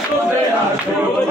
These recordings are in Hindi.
सुबह आशूर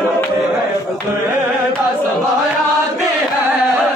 है फसरदा सबायाती है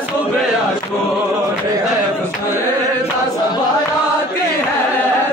सुबह आशूर है फसरदा सबायाती है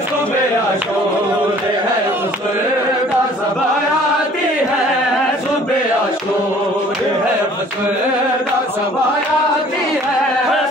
सुबह आशूर है फसरदा सबायाती है सुबह आशूर है फसरदा सबायाती है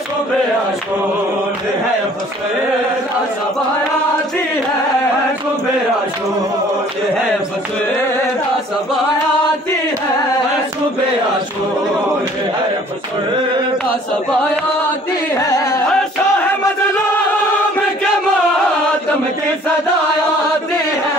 सुबह आशूर है फसरदा सबायाती है सुबह आशूर है फसरदा सबायाती है सुबह आशूर है फसरदा सबायाती है शाह मजलूम के मातम की सदायाती है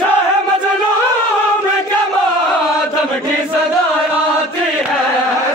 शाह मजलूम के मातम की सदायाती है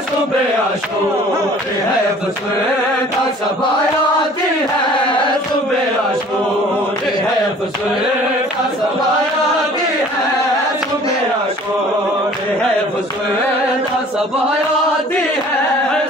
सुबह आशूर है फसरदा सबायाती है सुबह आशूर है फसरदा सबायाती है सुबह आशूर है फसरदा सबायाती है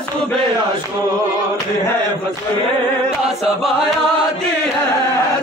सुबह आशूर है फसरदा सबायाती है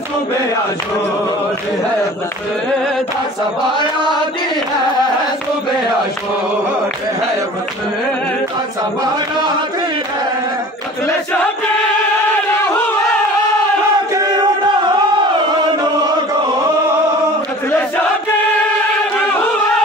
सुबह आशूर है फसरदा सबायाती है सुबह आशूर है फसरदा सबायाती है कत्ल शबीर हुआ किरदारों को कत्ल शबीर हुआ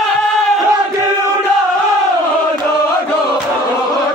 किरदारों को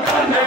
करने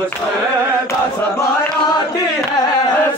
फसरदा सबायाती है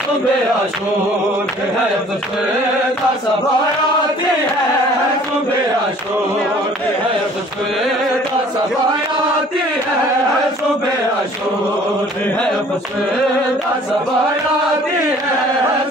सुबह आशूर है फसरदा सबायाती है सुबह आशूर है फसरदा सबायाती है सुबह आशूर है फसरदा सबायाती है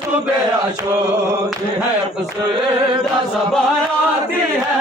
सुबह आशूर है फसरदा सबायाती है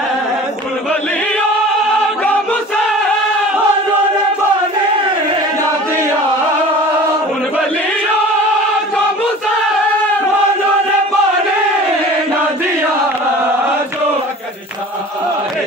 फुलवलियों का मुझसे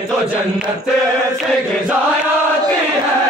तो जन्नत से गिज़ायाती है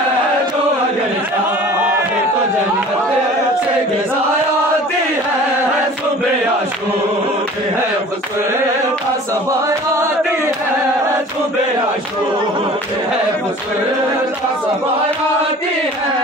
जो अगर चाहे तो जन्नत से गिज़ायाती है सुबह आशूर है फसरदा सबायाती है सुबह आशूर है फसरदा सबायाती है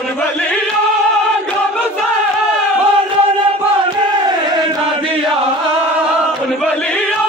उन वलियों का मुझसे उन्होंने पाने ना दिया उन वलियों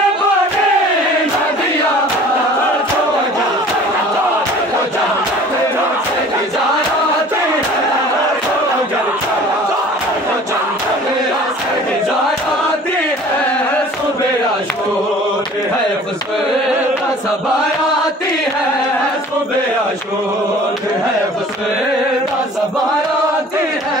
है फसरदा सबायाती है सुबह आशूर है फसरदा सबायाती है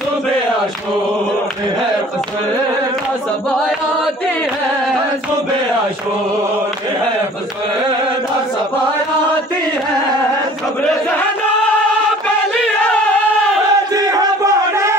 सुबह आशूर है फसरदा सबायाती है सुबह आशूर है फसरदा सबायाती है खबर ज़हना पहली है बड़े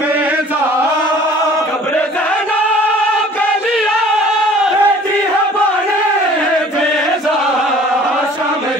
बेजा खबर ज़हना पहली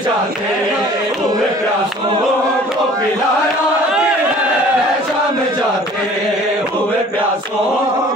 जाते हुए प्यासों को पिलायाती है शाम जाते हुए प्यासों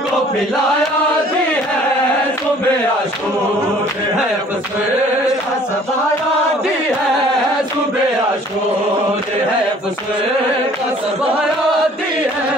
को पिलायाती है सुबह आशूर है फसरदा सबायाती है सुबह आशूर है फसरदा सबायाती है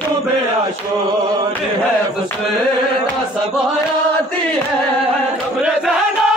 सुबह आशूर है फसरदा सबायाती है खबर ज़हना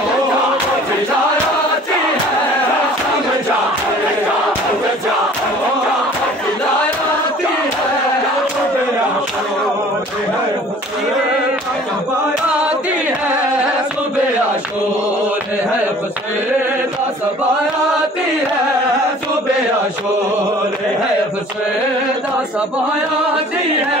सबायाती है सुबह आशूर है फसरदा सबायाती है सुबह आशूर है फसरदा सबायाती है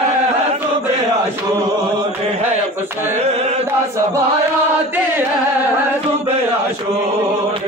सुबह आशूर है फसरदा सबायाती है सुबह आशूर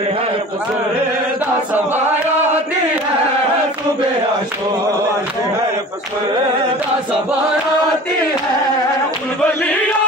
फुसरदा सबायाती है सुबह शोर है फुसरदा सबायाती है उन वलिया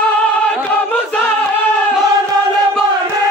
का मुसलसल बने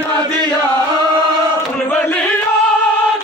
न दिया उन वलिया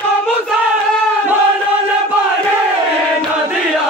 का मुसलसल बने न दिया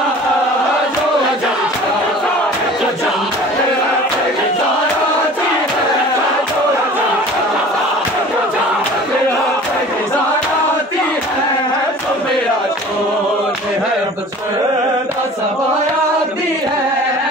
जो जनता गुजारती है जो गुजारती है सुबह शोर है फुसरदा सबायाती